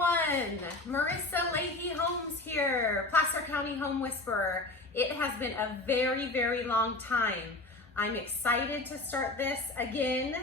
everyone. Marissa Leahy Holmes here, Placer County Home Whisperer. It has been a very, very long time. I'm excited to start this again.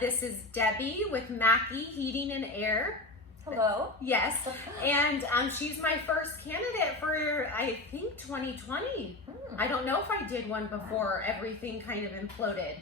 This is Debbie with Mackie Heating and Air. Hello. Yes, and she's my first candidate for, I think, 2020. I don't know if I did one before everything kind of imploded.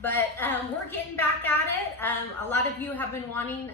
But we're getting back at it. A lot of you have been wanting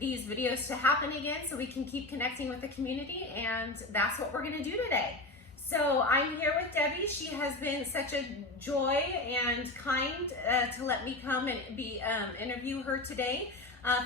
these videos to happen again so we can keep connecting with the community, and that's what we're going to do today. So I'm here with Debbie. She has been such a joy and kind to let me come and interview her today.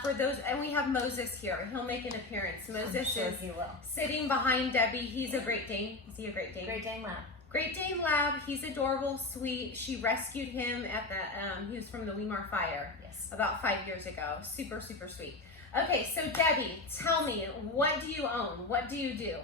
For those, and we have Moses here. He'll make an appearance. Moses sure is he will. Sitting behind Debbie. He's a Great Dane. Is he a Great Dane? Great Dane Lab. Great Dane Lab. He's adorable, sweet. She rescued him at the, he was from the Weimar fire. Yes. About 5 years ago. Super, super sweet. Okay, so Debbie, tell me, what do you own? What do you do?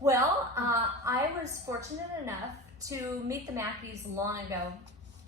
Well, I was fortunate enough to meet the Mackies long ago,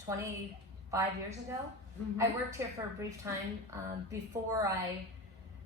25 years ago. Mm-hmm. I worked here for a brief time before I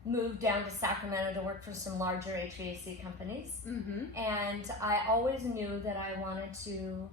moved down to Sacramento to work for some larger HVAC companies. Mm-hmm. And I always knew that I wanted to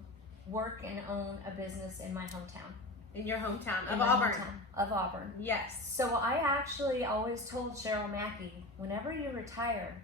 work and own a business in my hometown. In your hometown of In my Auburn. hometown of Auburn. Yes. So I actually always told Cheryl Mackie, whenever you retire,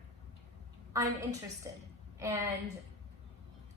I'm interested. And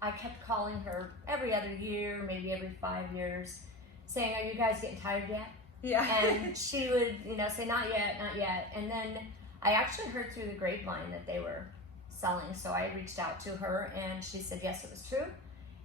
I kept calling her every other year, maybe every 5 years, saying, are you guys getting tired yet? Yeah. And she would, say, not yet, not yet. And then I actually heard through the grapevine that they were selling. So I reached out to her and she said, yes, it was true.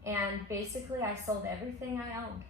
And basically I sold everything I owned,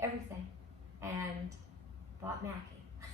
everything, and bought Mackie.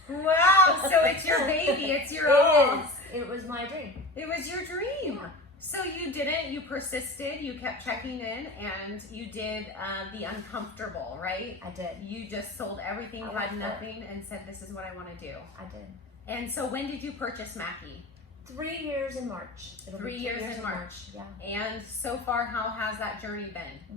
Wow, so it's your baby, it's your own. It is. It was my dream. It was your dream. Yeah. So you did it, you persisted, you kept checking in, and you did the uncomfortable, right? I did. You just sold everything, I went had for it. nothing, and said, this is what I want to do. I did. And so when did you purchase Mackie? 3 years in March. It'll be 3 years in March. Yeah. And so far, how has that journey been?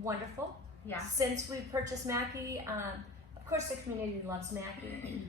Wonderful. Yeah. Since we purchased Mackie, of course the community loves Mackie.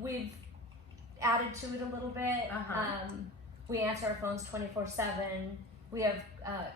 We've added to it a little bit. We answer our phones 24/7. We have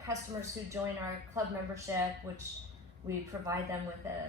customers who join our club membership, which we provide them with a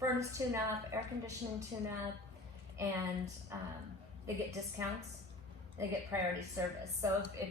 furnace tune-up, air conditioning tune-up, and they get discounts. They get priority service. So if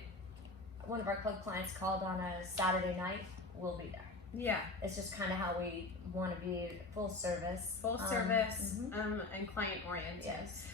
one of our club clients called on a Saturday night, we'll be there. Yeah. It's just kind of how we want to be full service. Full service and client oriented. Yes.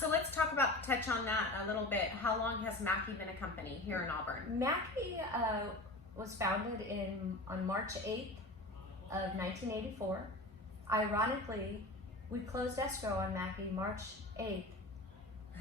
So let's touch on that a little bit. How long has Mackie been a company here in Auburn? Mackie was founded on March 8th of 1984. Ironically, we closed escrow on Mackie March 8th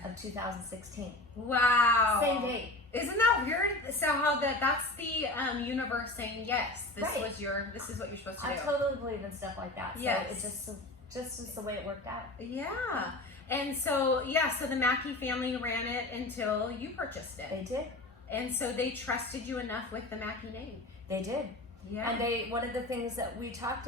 of 2016. Wow. Same date. Isn't that weird? So how that's the universe saying yes, this Right. this is what you're supposed to I do. totally believe in stuff like that. So Yes. it's just is the way it worked out. Yeah. And so so the Mackie family ran it until you purchased it. They did. And so they trusted you enough with the Mackie name. They did. Yeah. And one of the things that we talked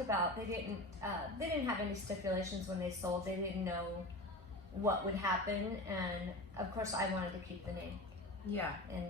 about, they didn't have any stipulations when they sold. They didn't know what would happen, and of course I wanted to keep the name. Yeah. And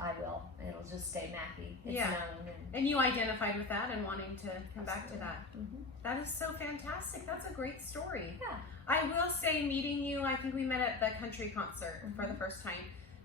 I will. It'll just stay Mackie. It's Yeah. known. And you identified with that and wanting to come back to that. Mm-hmm. That is so fantastic. That's a great story. Yeah. I will say, meeting you, I think we met at the country concert for the first time.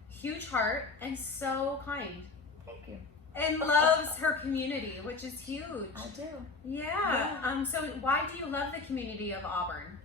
Huge heart and so kind. Thank you. And loves her community, which is huge. I do. Yeah. So why do you love the community of Auburn?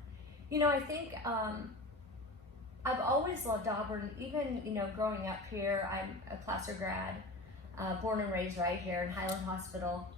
I think I've always loved Auburn. Even, growing up here, I'm a Placer grad, born and raised right here in Highland Hospital.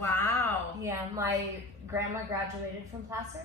Wow. Yeah, my grandma graduated from Placer.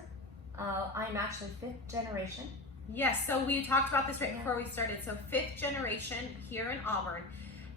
I'm actually 5th generation. Yes, so we talked about this right before we started. So 5th generation here in Auburn.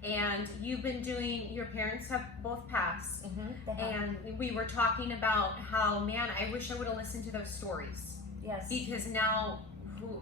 And you've been your parents have both passed. And we were talking about how, man, I wish I would have listened to those stories. Yes. Because now,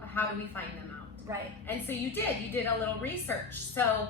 how do we find them out? Right. And so you did a little research. So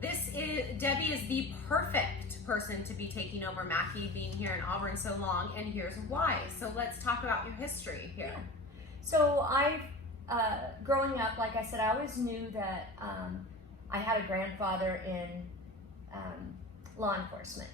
Debbie is the perfect person to be taking over Mackie, being here in Auburn so long, and here's why. So let's talk about your history here. Yeah. So I growing up, like I said, I always knew that I had a grandfather in law enforcement.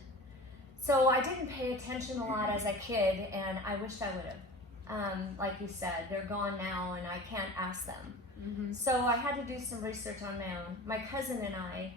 So I didn't pay attention a lot as a kid, and I wished I would have. Like you said, they're gone now, and I can't ask them. Mm-hmm. So I had to do some research on my own. My cousin and I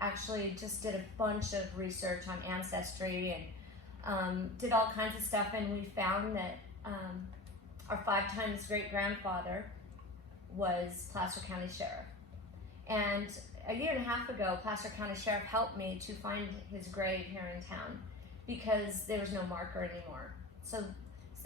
actually just did a bunch of research on ancestry and did all kinds of stuff, and we found that our 5 times great-grandfather was Placer County Sheriff. And a year and a half ago, Placer County Sheriff helped me to find his grave here in town because there was no marker anymore. So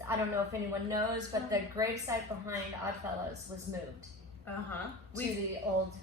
I don't know if anyone knows, but the gravesite behind Oddfellows was moved to the old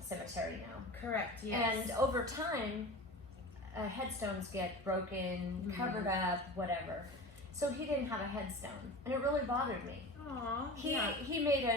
cemetery now. Correct, yes. And over time, headstones get broken, covered up, whatever. So he didn't have a headstone, and it really bothered me. Aww, He made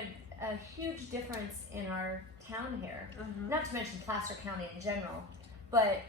a huge difference in our town here, not to mention Placer County in general, but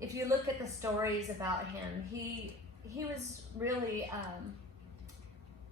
if you look at the stories about him, he was really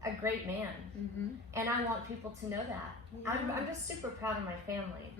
a great man, and I want people to know that. I'm just super proud of my family.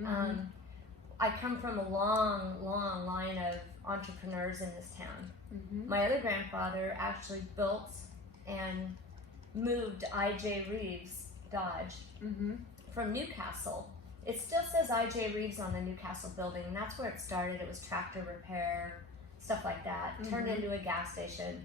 I come from a long line of entrepreneurs in this town. My other grandfather actually built and moved I.J. Reeves Dodge from Newcastle. It still says I.J. Reeves on the Newcastle building, and that's where it started. It was tractor repair, stuff like that. Turned into a gas station,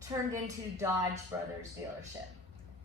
turned into Dodge Brothers dealership.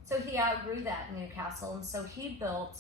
So he outgrew that in Newcastle, and so he built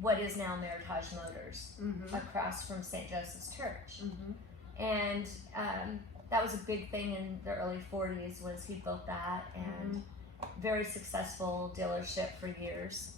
what is now Meritage Motors across from St. Joseph's Church. And that was a big thing in the early 40s, was he built that, and very successful dealership for years.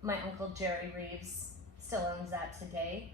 My uncle Jerry Reeves still owns that today,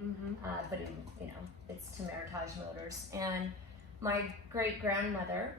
but it's to Meritage Motors. And my great grandmother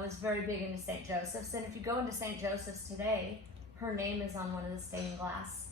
was very big into St. Joseph's, and if you go into St. Joseph's today, her name is on one of the stained glass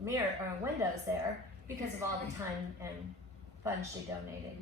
mirror or windows there because of all the time and funds she donated.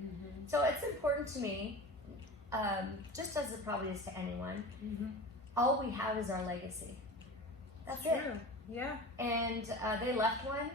So it's important to me, just as it probably is to anyone. All we have is our legacy. That's it. Yeah. And they left one,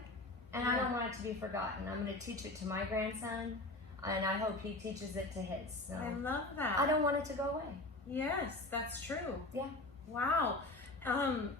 and I don't want it to be forgotten. I'm going to teach it to my grandson, and I hope he teaches it to his. So I love that. I don't want it to go away. Yes, that's true. Yeah. Wow.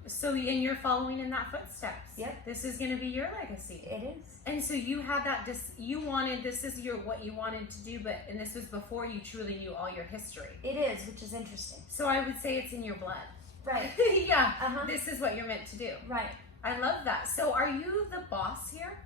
So and you're following in that footsteps. Yep. This is going to be your legacy. It is. And so you had that. This is what you wanted to do, and this was before you truly knew all your history. It is, which is interesting. So I would say it's in your blood. Right. Yeah. This is what you're meant to do. Right. I love that. So are you the boss here?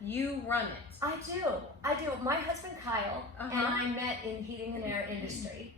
You run it. I do. My husband Kyle and I met in heating and air industry.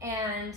And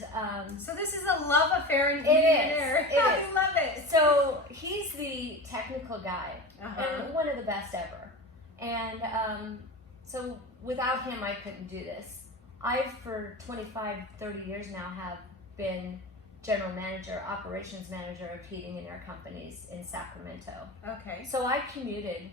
so this is a love affair in heating and air. I love it. So he's the technical guy and one of the best ever. And so without him, I couldn't do this. I've, for 25, 30 years now, have been general manager, operations manager of heating and air companies in Sacramento. Okay. So I commuted.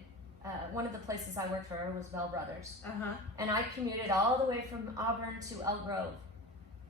One of the places I worked for was Bell Brothers. And I commuted all the way from Auburn to Elk Grove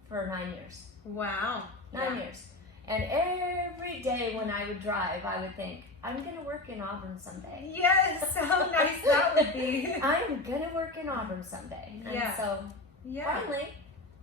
for 9 years. Wow. 9 years. And every day when I would drive, I would think, I'm going to work in Auburn someday. Yes, how nice that would be. I'm going to work in Auburn someday. And so, finally.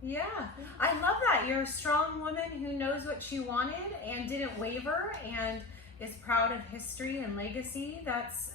Yeah, I love that. You're a strong woman who knows what she wanted and didn't waver and is proud of history and legacy. That's,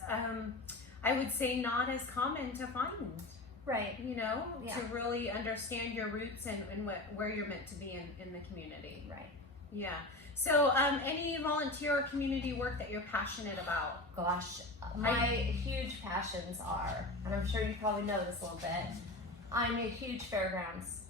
I would say, not as common to find. Right. To really understand your roots and where you're meant to be in the community. Right. Yeah. So any volunteer or community work that you're passionate about? Gosh, my huge passions are, and I'm sure you probably know this a little bit, I'm a huge fairgrounds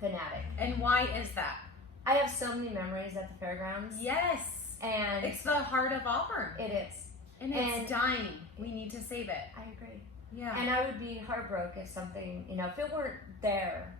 fanatic. And why is that? I have so many memories at the fairgrounds. Yes. And it's the heart of Auburn. It is. And it's dying. We need to save it. I agree. Yeah. And I would be heartbroken if something, if it weren't there,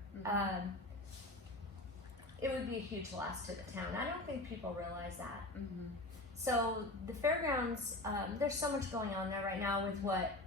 it would be a huge loss to the town. I don't think people realize that. So the fairgrounds, there's so much going on there right now with what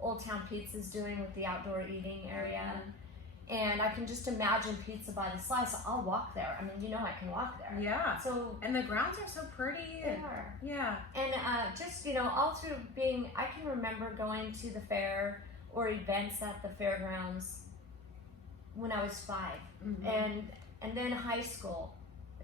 Old Town Pizza is doing with the outdoor eating area. and I can just imagine Pizza by the Slice. I'll walk there. I mean, you know, I can walk there. Yeah. So and the grounds are so pretty. they are. Yeah. And just, you know, all through being, I can remember going to the fair or events at the fairgrounds when I was 5, and then high school.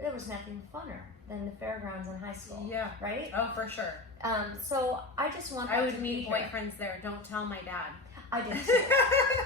There was nothing funner than the fairgrounds in high school. Yeah. Right? Oh, for sure. So I just want that I would to meet be here. boyfriends there. Don't tell my dad. I did too.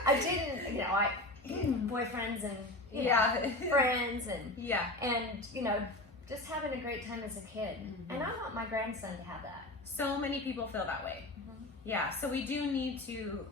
I didn't, you know, I boyfriends and you know, friends and you know, just having a great time as a kid. And I want my grandson to have that. So many people feel that way. Yeah. So we do need to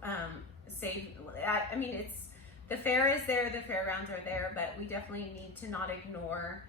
save. I mean, it's the fair is there, the fairgrounds are there, but we definitely need to not ignore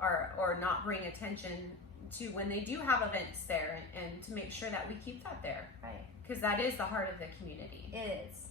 or not bring attention to when they do have events there, and to make sure that we keep that there. Right. Because that is the heart of the community. It is.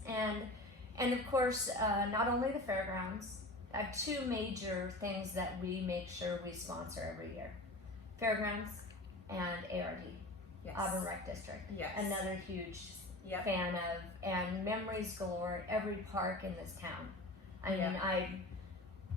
And of course, not only the fairgrounds, I have 2 major things that we make sure we sponsor every year. Fairgrounds and ARD, Yes. Auburn Rec District. Yes. Another huge Yep. fan of, and memories galore at every park in this town. I mean,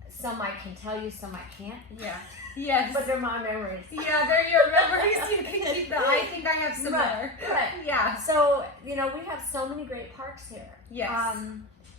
some I can tell you, some I can't. Yeah. Yes. But they're my memories. Yeah, they're your memories. You can keep them. I think I have similar. Right. Yeah. So, you know, we have so many great parks here. Yes.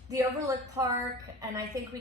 The Overlook Park, and I think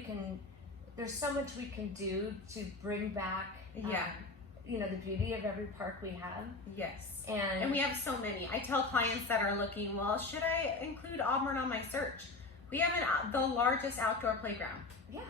there's so much we can do to bring back, you know, the beauty of every park we have. Yes. And we have so many. I tell clients that are looking, well, should I include Auburn on my search? We have the largest outdoor playground. Yeah.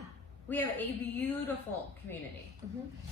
We have a beautiful community.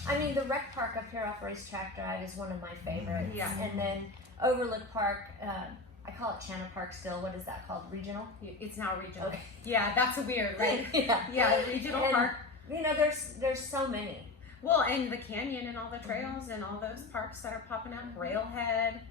I mean, the rec park up here off Racetrack Drive is one of my favorites. Yeah. And then Overlook Park, I call it Channel Park still. What is that called? Regional? It's now regional. Okay. Yeah, that's weird, right? Yeah. Yeah, regional And, park. You know, there's so many. Well, and the canyon and all the trails and all those parks that are popping up, Railhead.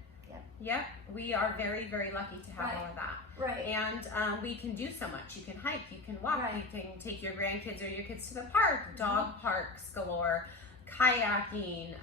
Yep, we are very, very lucky to have all of that. Right. And we can do so much. You can hike, you can walk, Right. you can take your grandkids or your kids to the park, dog parks galore, kayaking,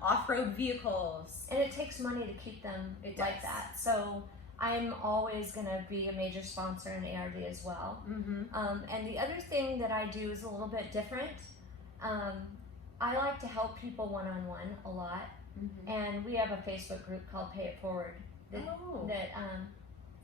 off-road vehicles. And it takes money to keep them like that. So I'm always going to be a major sponsor in ARD as well. And the other thing that I do is a little bit different. I like to help people one-on-one a lot. And we have a Facebook group called Pay It Forward.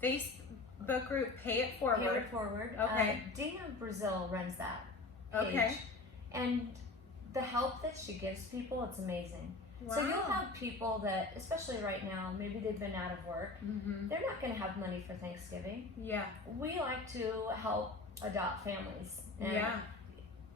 Facebook group Pay It Forward. Pay It Forward. Okay. Dina Brazil runs that page. Okay. And the help that she gives people, it's amazing. Wow. So you'll have people that, especially right now, maybe they've been out of work. They're not going to have money for Thanksgiving. Yeah. We like to help adopt families. And Yeah.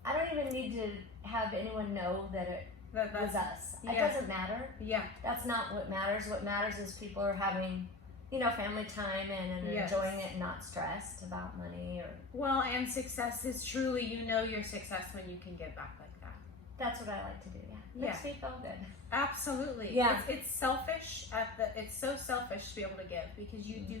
I don't even need to have anyone know that it was us. It doesn't matter. Yeah. That's not what matters. What matters is people are having, you know, family time and enjoying it and not stressed about money or. Well, and success is truly, you know, your success when you can give back like that. That's what I like to do. Yeah. Makes me feel good. Absolutely. Yeah. It's selfish it's so selfish to be able to give because you do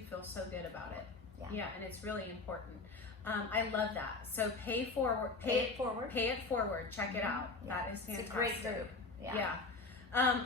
feel so good about it. Yeah, and it's really important. I love that. So Pay It Forward. Check it out. That is fantastic. It's a great group. Yeah.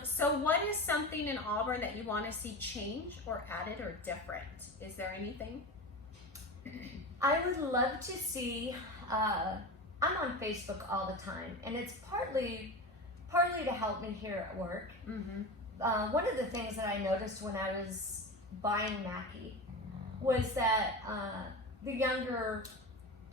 So what is something in Auburn that you want to see change or added or different? Is there anything? I would love to see, I'm on Facebook all the time, and it's partly to help me here at work. One of the things that I noticed when I was buying Mackie was that the younger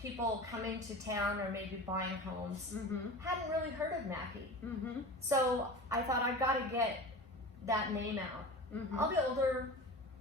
people coming to town or maybe buying homes hadn't really heard of Mackie. So I thought I've got to get that name out. All the older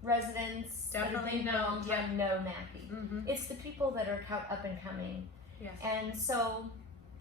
residents definitely know Mackie. It's the people that are up and coming. Yes. And so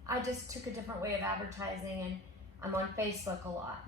I just took a different way of advertising, and I'm on Facebook a lot.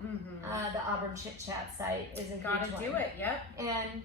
The Auburn Chit Chat site is a huge one. Gotta do it, yep. And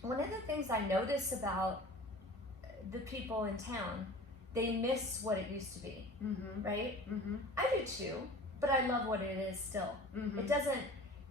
one of the things I notice about the people in town, they miss what it used to be, right? I do too, but I love what it is still. It doesn't,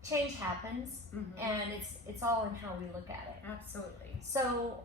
change happens, and it's all in how we look at it. Absolutely. So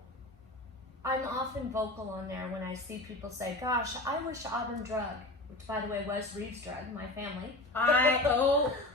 I'm often vocal on there when I see people say, gosh, I wish Auburn Drug, which by the way was Reed's Drug, my family.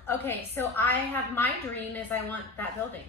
Okay, so I have, my dream is I want that building.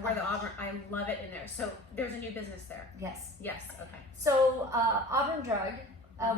Where the Auburn, I love it in there. So there's a new business there. Yes. Yes. Okay. So Auburn Drug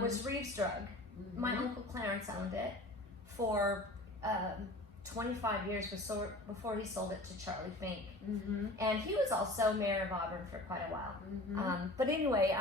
was Reeves Drug. My Uncle Clarence owned it for 25 years before he sold it to Charlie Fink. And he was also mayor of Auburn for quite a while. But anyway,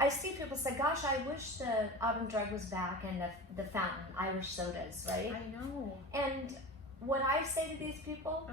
I see people say, gosh, I wish the Auburn Drug was back and the fountain, Irish sodas, right? I know. And what I say to these people,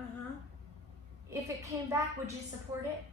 if it came back, would you support it?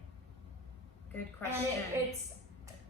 Good question. And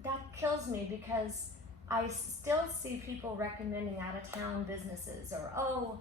that kills me because I still see people recommending out of town businesses or, oh,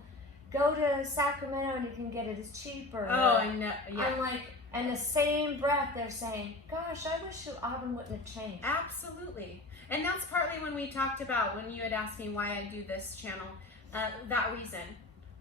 go to Sacramento and you can get it as cheap. Or, I know. Yeah. I'm like, and the same breath they're saying, gosh, I wish Auburn wouldn't have changed. Absolutely. And that's partly when we talked about, when you had asked me why I do this channel, that reason.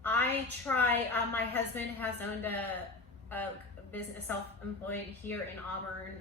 I try, my husband has owned a business, self-employed here in Auburn,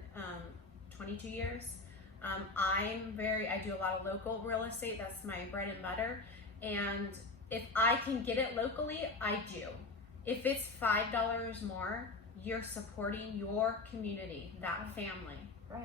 22 years. I do a lot of local real estate. That's my bread and butter. And if I can get it locally, I do. If it's $5 more, you're supporting your community, that family,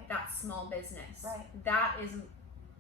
that small business. That is,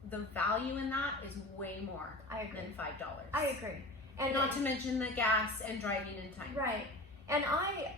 the value in that is way more than $5. I agree. And not to mention the gas and driving in time. Right. And I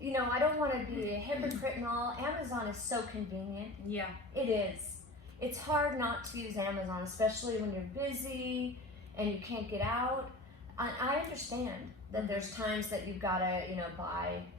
don't want to be a hypocrite and all. Amazon is so convenient. Yeah. It is. It's hard not to use Amazon, especially when you're busy and you can't get out. I understand that there's times that you've got to,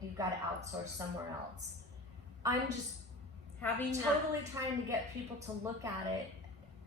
you've got to outsource somewhere else. I'm just totally trying to get people to look at it.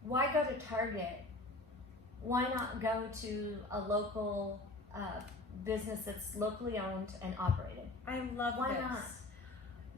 Why go to Target? Why not go to a local business that's locally owned and operated? I love Why this. not?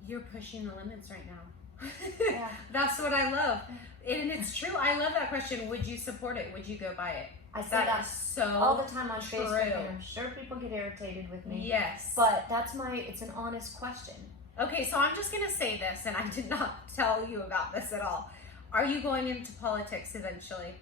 You're pushing the limits right now. Yeah. That's what I love. And it's true. I love that question. Would you support it? Would you go buy it? I say that so all the time on true. Facebook, and I'm sure people get irritated with me. Yes. But it's an honest question. Okay, so I'm just going to say this, and I did not tell you about this at all. Are you going into politics eventually?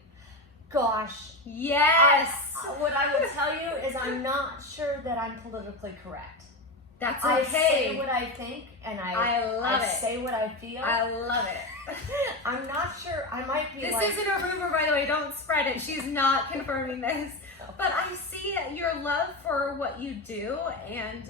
Gosh. Yes. What I will tell you is I'm not sure that I'm politically correct. That's okay. I say what I think, and I say what I feel. I love it. I'm not sure. I might be. This isn't a rumor, by the way. Don't spread it. She's not confirming this. But I see your love for what you do, and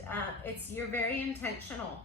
you're very intentional,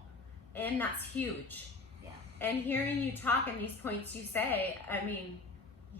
and that's huge. Yeah. And hearing you talk and these points you say, I mean,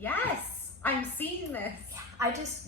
yes, I'm seeing this. Yeah. I just,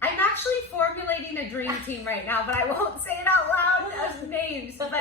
I'm actually formulating a dream team right now, but I won't say it out loud as names. But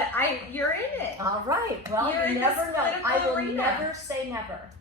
you're in it. All right. Well, you never know. I will never say never.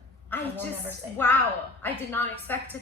Wow. I did not expect to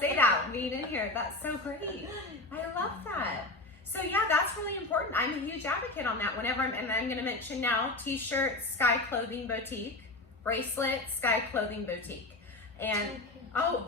say that being in here. That's so great. I love that. So yeah, that's really important. I'm a huge advocate on that. And I'm going to mention now, t-shirt, Sky Clothing Boutique, bracelet, Sky Clothing Boutique. And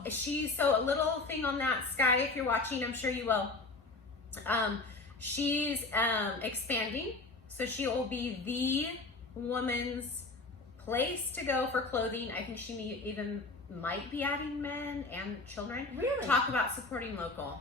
so a little thing on that, Sky, if you're watching, I'm sure you will. She's expanding, so she will be the woman's place to go for clothing. I think she even might be adding men and children. Really? Talk about supporting local.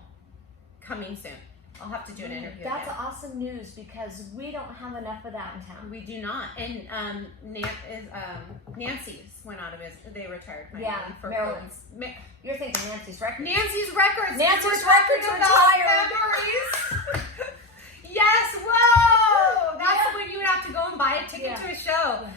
Coming soon. I'll have to do an interview. That's awesome news because we don't have enough of that in town. We do not. And Nancy's went out of business. They retired. For Maryland's. You're thinking Nancy's Records. Nancy's Records. Nancy's Records retired. Yes. Whoa. That's when you would have to go and buy a ticket to a show. Yeah.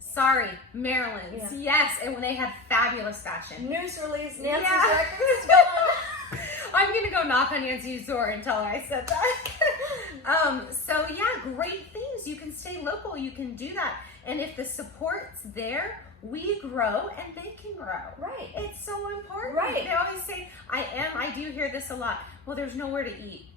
Sorry, Maryland's. Yeah. Yes. And when they had fabulous fashion. News release. Nancy's Records is going. I'm going to go knock on Nancy's door and tell her I said that. So yeah, great things. You can stay local. You can do that. And if the support's there, we grow and they can grow. Right. It's so important. Right. They always say, I do hear this a lot. Well, there's nowhere to eat.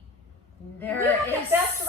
There is so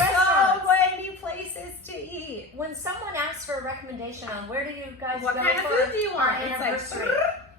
many places to eat. When someone asks for a recommendation on where do you guys what go kind of for food do you want? our anniversary,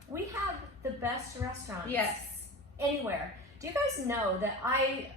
we have the best restaurants. Yes. Anywhere. Do you guys know that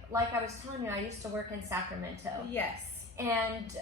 like I was telling you, I used to work in Sacramento. Yes. And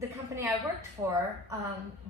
the company I worked for,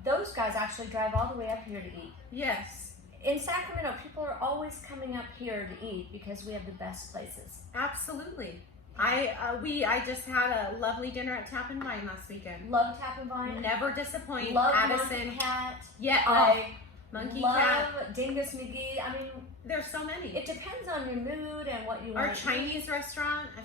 those guys actually drive all the way up here to eat. Yes. In Sacramento, people are always coming up here to eat because we have the best places. Absolutely. I just had a lovely dinner at Tap and Vine last weekend. Love Tap and Vine. Never disappoint. Love Addison. Monkey Cat. Yeah. I Monkey love Cat. Dingus McGee. I mean, there's so many. It depends on your mood and what you Our want. Chinese restaurant,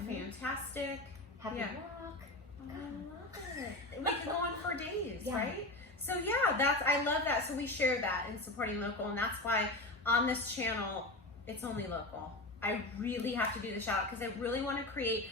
fantastic. Happy Yeah. Walk. I love it. We could go on for days, Yeah. right? So I love that. So we share that in supporting local, and that's why on this channel it's only local. I really have to do the shout out because I really want to create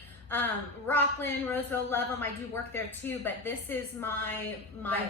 Rockland, Roseville, love them. I do work there too, but this is my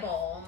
goal.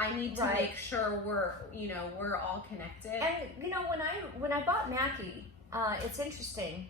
I need to make sure we're all connected. And when I bought Mackie, it's interesting.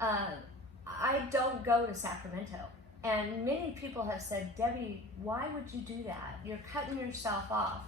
I don't go to Sacramento. And many people have said, Debbie, why would you do that? You're cutting yourself off.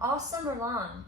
All summer long,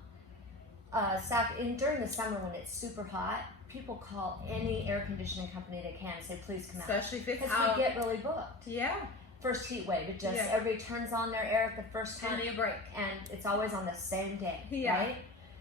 during the summer when it's super hot, people call any air conditioning company they can and say, please come out. Especially if it's because out. we get really booked. Yeah. First heat wave, everybody turns on their air at the first time. Give me a break. And it's always on the same day, Yeah. right?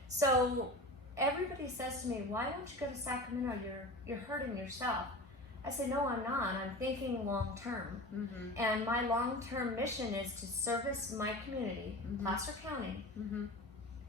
So everybody says to me, why don't you go to Sacramento? You're hurting yourself. I say, no, I'm not. I'm thinking long term. Mm-hmm. And my long term mission is to service my community, Placer County,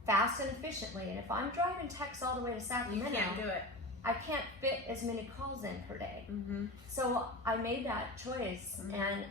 fast and efficiently. And if I'm driving techs all the way to Sacramento, you can't do it. I can't fit as many calls in per day. Mm-hmm. So I made that choice, and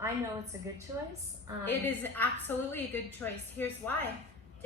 I know it's a good choice. It is absolutely a good choice. Here's why.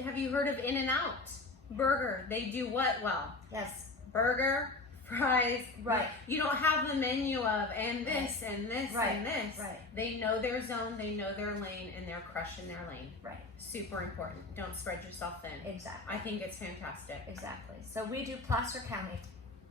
Have you heard of In-N-Out Burger? They do what well? Yes. Burger, fries. Right. You don't have the menu of and this and this and this. Right. They know their zone, they know their lane, and they're crushing their lane. Right. Super important. Don't spread yourself thin. Exactly. I think it's fantastic. Exactly. So we do Placer County.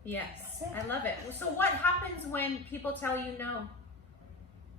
Yes. I love it. So what happens when people tell you no?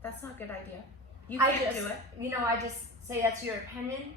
That's not a good idea. You can't do it. I just say that's your opinion.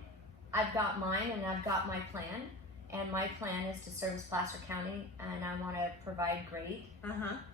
I've got mine and I've got my plan. And my plan is to service Placer County, and I want to provide great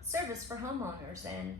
service for homeowners. And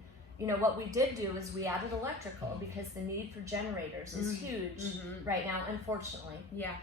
what we did do is we added electrical because the need for generators is huge right now, unfortunately. Yeah.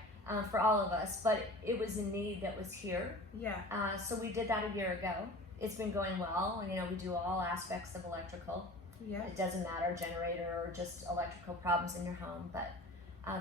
For all of us, but it was a need that was here. Yeah. So we did that a year ago. It's been going well. We do all aspects of electrical. Yeah. It doesn't matter, generator or just electrical problems in your home, but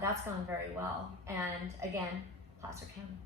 that's gone very well. And again, Placer County.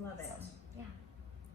Love it. So, yeah.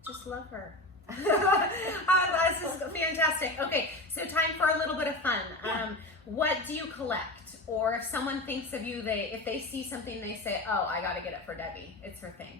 Just love her. This is fantastic. Okay, so time for a little bit of fun. Yeah. What do you collect? Or if someone thinks of you, if they see something, they say, "Oh, I got to get it for Debbie. It's her thing."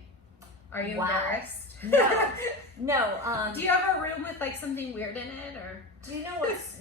Are you embarrassed? No, no. Do you have a room with like something weird in it, or? Do you know what's?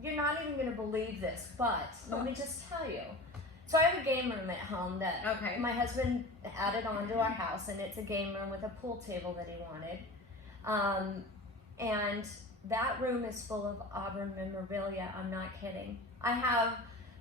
You're not even going to believe this, but let me just tell you. So I have a game room at home that my husband added onto our house, and it's a game room with a pool table that he wanted. And that room is full of Auburn memorabilia. I'm not kidding. I have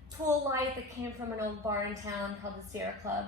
pool light that came from an old bar in town called the Sierra Club.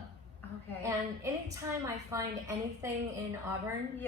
Okay. And anytime I find anything in Auburn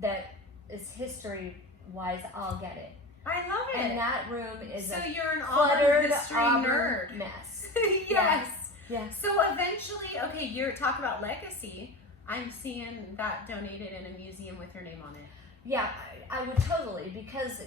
that is history-wise, I'll get it. I love it. And that room is so a you're an cluttered Auburn history nerd. mess. Yes. Yes. So eventually, you're talking about legacy. I'm seeing that donated in a museum with your name on it. Yeah, I would totally, because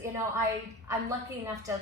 I'm lucky enough to,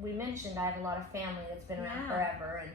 we mentioned, I have a lot of family that's been around forever,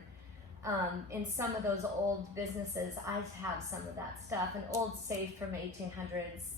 and in some of those old businesses, I have some of that stuff, an old safe from 1800s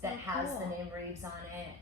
that has the name Reeves on it.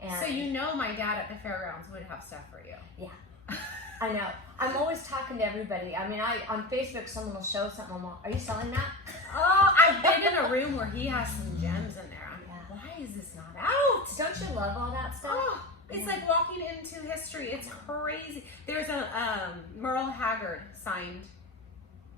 And so my dad at the fairgrounds would have stuff for you. Yeah, I know. I'm always talking to everybody. I mean, on Facebook, someone will show something. I'm like, are you selling that? Oh, I've been in a room where he has some gems in there. I'm like, why is this not out? Don't you love all that stuff? Oh, it's like walking into history. It's crazy. There's a Merle Haggard signed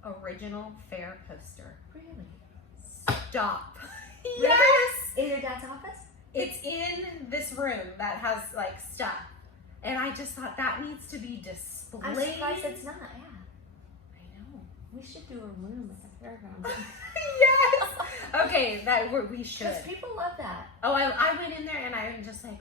original fair poster. Really? Stop. Really? Yes. In your dad's office? It's in this room that has stuff. And I just thought that needs to be displayed. I'm surprised it's not, yeah. I know. We should do a room at the fairgrounds. Yes! Okay, we should. Because people love that. Oh, I went in there and I'm just like,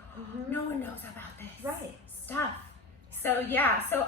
no one knows about this. Right. Stuff. So yeah, so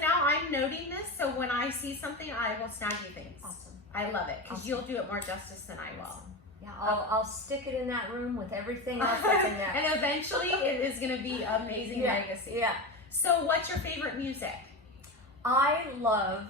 now I'm noting this, so when I see something, I will snag you things. Awesome. I love it, because you'll do it more justice than I will. Yeah, I'll stick it in that room with everything else that's in there. And eventually it is going to be amazing legacy. Yeah. So what's your favorite music? I love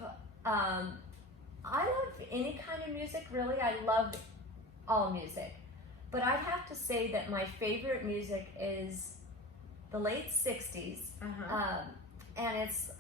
any kind of music, really. I love all music. But I'd have to say that my favorite music is the late 60s, and it's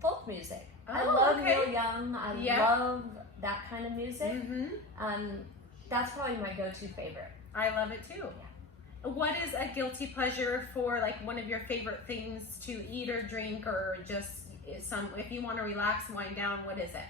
folk music. I love Neil Young. I love that kind of music. That's probably my go-to favorite. I love it too. Yeah. What is a guilty pleasure for like one of your favorite things to eat or drink, or just if you want to relax and wind down, what is it?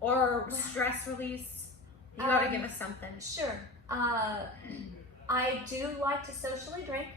Or stress release? You gotta give us something. Sure. I do like to socially drink.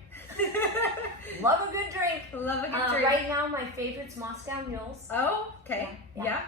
Love a good drink. Love a good drink. Right now, my favorite's Moscow Mules. Oh, okay. Yeah.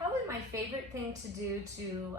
Probably my favorite thing to do to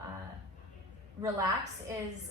relax is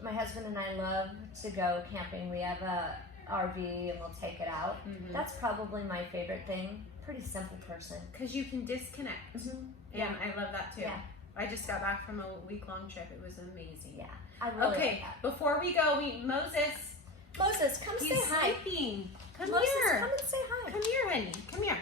my husband and I love to go camping. We have a RV and we'll take it out. That's probably my favorite thing. Pretty simple person. Because you can disconnect. And I love that too. Yeah. I just got back from a week-long trip. It was amazing. Yeah. I really like that. Before we go, Moses, come say hi. Sleeping. Come Moses, here. come and say hi. Come here, honey. Come here.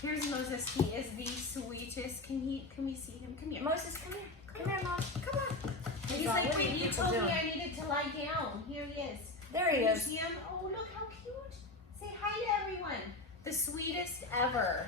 Here's Moses. He is the sweetest. Can we see him? Come here. Moses, come here. Come here, Mom. Come on. He's like, wait, you told me I needed to lie down. Here he is. There he is. See him? Oh, look how cute. Say hi to everyone. The sweetest ever.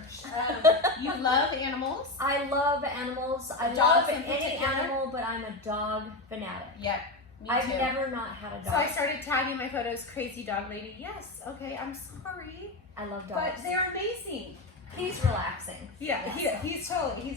You love animals? I love animals. I love any animal, but I'm a dog fanatic. Yep. I've never not had a dog. So I started tagging my photos, crazy dog lady. Yes, okay, I'm sorry. I love dogs. But they're amazing. He's relaxing. Yeah, he's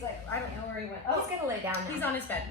like, I don't know where he went. Oh, he's gonna lay down now. He's on his bed.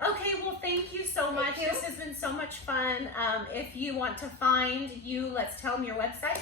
Okay, well, thank you so much. This has been so much fun. If you want to find you, let's tell them your website.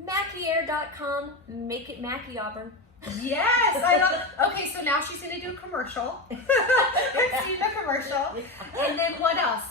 MackieAir.com. Make it Mackie, Auburn. Yes, I love. Okay, so now she's gonna do a commercial. I've seen the commercial. And then what else?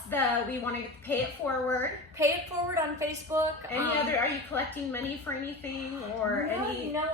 We want to pay it forward. Pay it forward on Facebook. Any other? Are you collecting money for anything or any? No,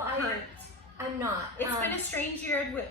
I'm not. It's been a strange year with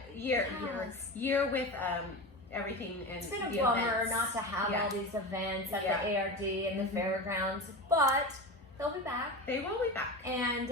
everything, and it's been a bummer not to have all these events at the ARD and the fairgrounds, but they'll be back. They will be back. And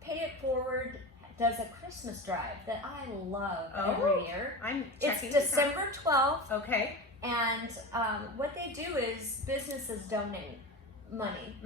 Pay It Forward does a Christmas drive that I love every year. It's December 12th. Okay. And what they do is businesses donate money.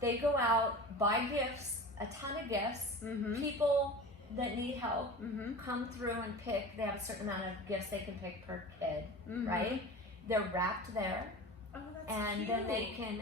They go out, buy gifts, a ton of gifts. People that need help come through and pick. They have a certain amount of gifts they can pick per kid, right? They're wrapped there. Oh, that's and cute. then they can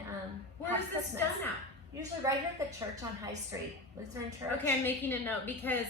Where is this done at? Usually right here at the church on High Street, Lutheran Church. Okay, I'm making a note because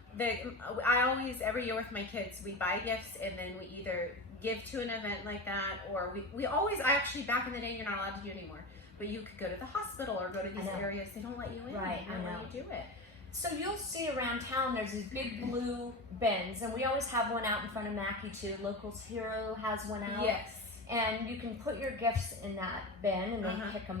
I always, every year with my kids, we buy gifts and then we either give to an event like that, or we always, actually back in the day, you're not allowed to do it anymore, but you could go to the hospital or go to these areas. They don't let you in. Right, they don't let you do it. So you'll see around town, there's these big blue bins, and we always have one out in front of Mackie too. Locals Hero has one out. Yes. And you can put your gifts in that bin and they pick them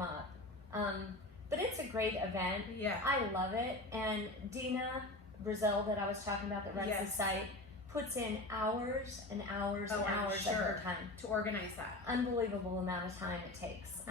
up. But it's a great event. Yeah. I love it. And Dina Brazil that I was talking about that runs the site puts in hours and hours and hours of her time to organize that. Unbelievable amount of time it takes.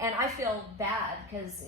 And I feel bad because,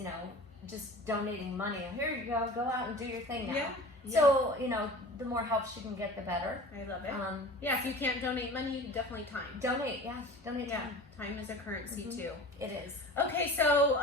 just donating money. Here you go out and do your thing now. Yeah. So, the more help she can get, the better. I love it. If you can't donate money, definitely time. Donate time. Time is a currency too. It is. Okay, so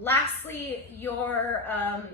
lastly, your a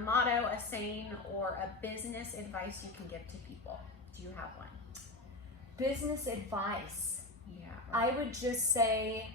motto, a saying, or a business advice you can give to people. Do you have one? Business advice. Yeah. I would just say,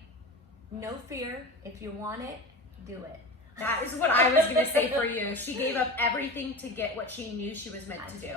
no fear. If you want it, do it. That is what I was going to say for you. She gave up everything to get what she knew she was meant to do.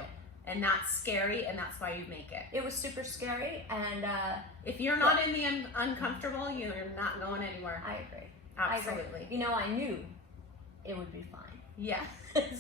And that's scary, and that's why you make it. It was super scary, and if you're not in the uncomfortable, you're not going anywhere. I agree. Absolutely. I agree. I knew it would be fine. Yeah.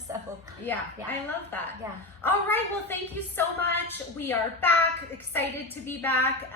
So yeah, I love that. Yeah. All right. Well, thank you so much. We are back. Excited to be back.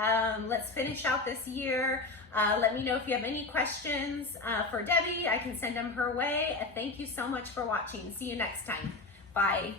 Let's finish out this year. Let me know if you have any questions for Debbie. I can send them her way. Thank you so much for watching. See you next time. Bye.